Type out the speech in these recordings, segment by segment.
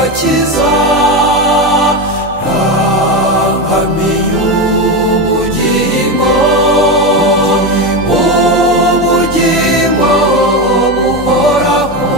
agakiza ntangamiye ubugingo ubugingo buhoraho.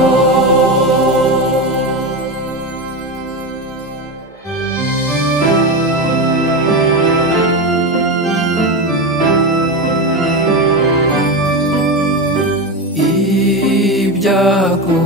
Ibyago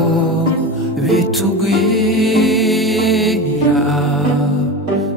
bitugwira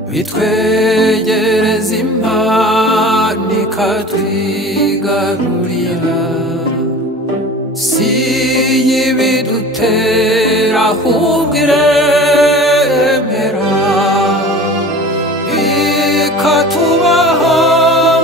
bitwegereza Imana ikatwigarurira, si y'ibidutera ahubwo iremera ikatubaho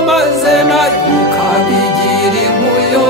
maze nayo ikabigira inkuyo.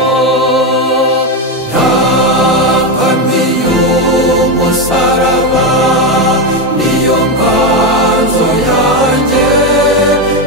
Umusaraba niyo nganzo yanjye,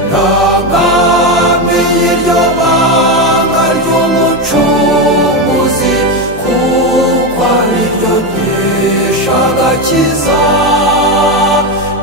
ntangamiye iryo banga ry'umucunguzi, kuko ari ryo nkesha agakiza.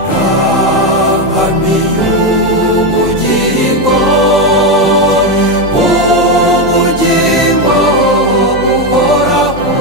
Ntangamiye ubugingo ubugingo buhoraho.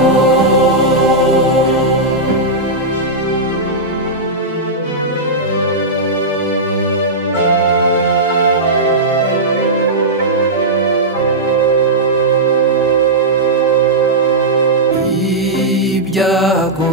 Ibyago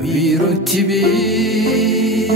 biruta ibindi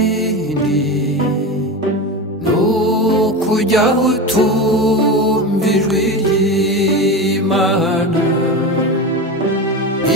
n'ukujya utumva ijwi ry'Imana.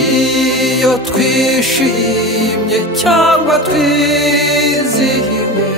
Iyo twishimye cyangwa twizihiwe,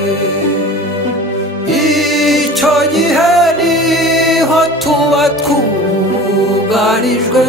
icyo gihe niho tuba twugarijwe.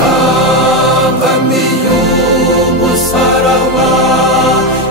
Ntangamiye umusaraba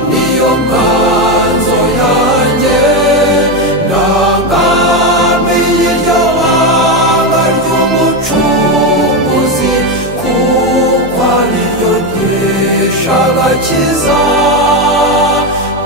niyo nganzo yanjye, ntangamiye iryo banga ry'umucunguzi, kuko ari ryo nkesha agakiza.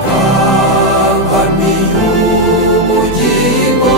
Ntangamiye ubugingo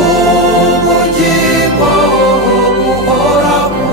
ubugingo buhoraho.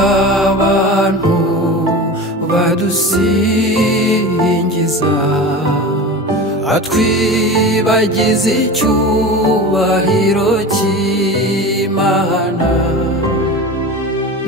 Abantu badusingiza atwibagize icyubahiro cy'Imana,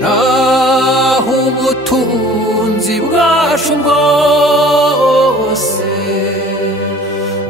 naho ubutunzi bwacu bwose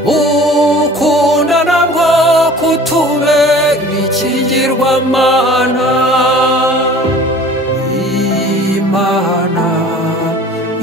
bukunda nabwo kutubera ikigirwamana. Imana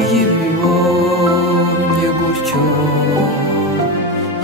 iyo ibibonye gutyo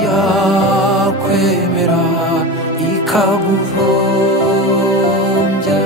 yakwemera ikaguhombya,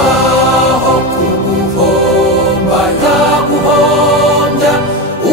aho kuguhomba yaguhombya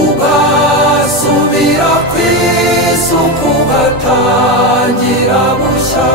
ugasubira ku isuku ugatangira bushya.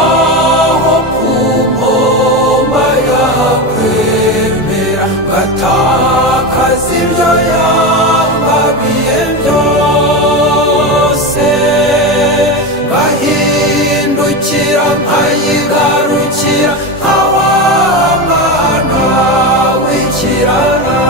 Aho kumpomba yakwemera ngatakaza ibyo yangabiye byose, ngahindukira nkayigarukira nka wa mwana w'ikirara.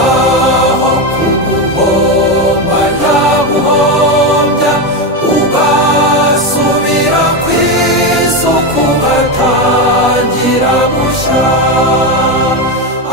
Aho kuguhomba yaguhombya ugasubira ku isuku ugatangira bushya.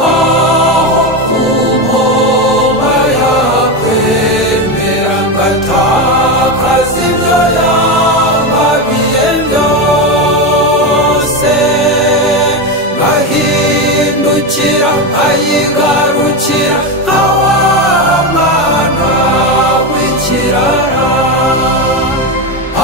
Aho kumpomba yakwemera ngatakaza ibyo yangabiye byose, ngahindukira nkayigarukira nka wa mwana w'ikirara.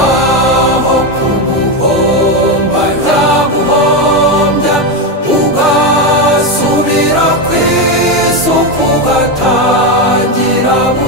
Aho kuguhomba yaguhombya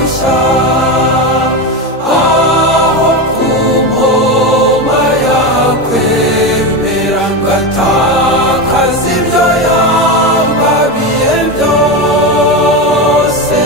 rushya aho ku mpoma yakwemera ngatakaza ibyo yambabiye byose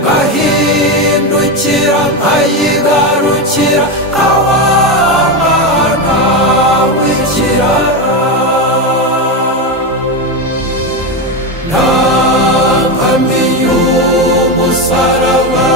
nkahindukira nkayigarukira awamana w'ikirara ntampamiye umusaraba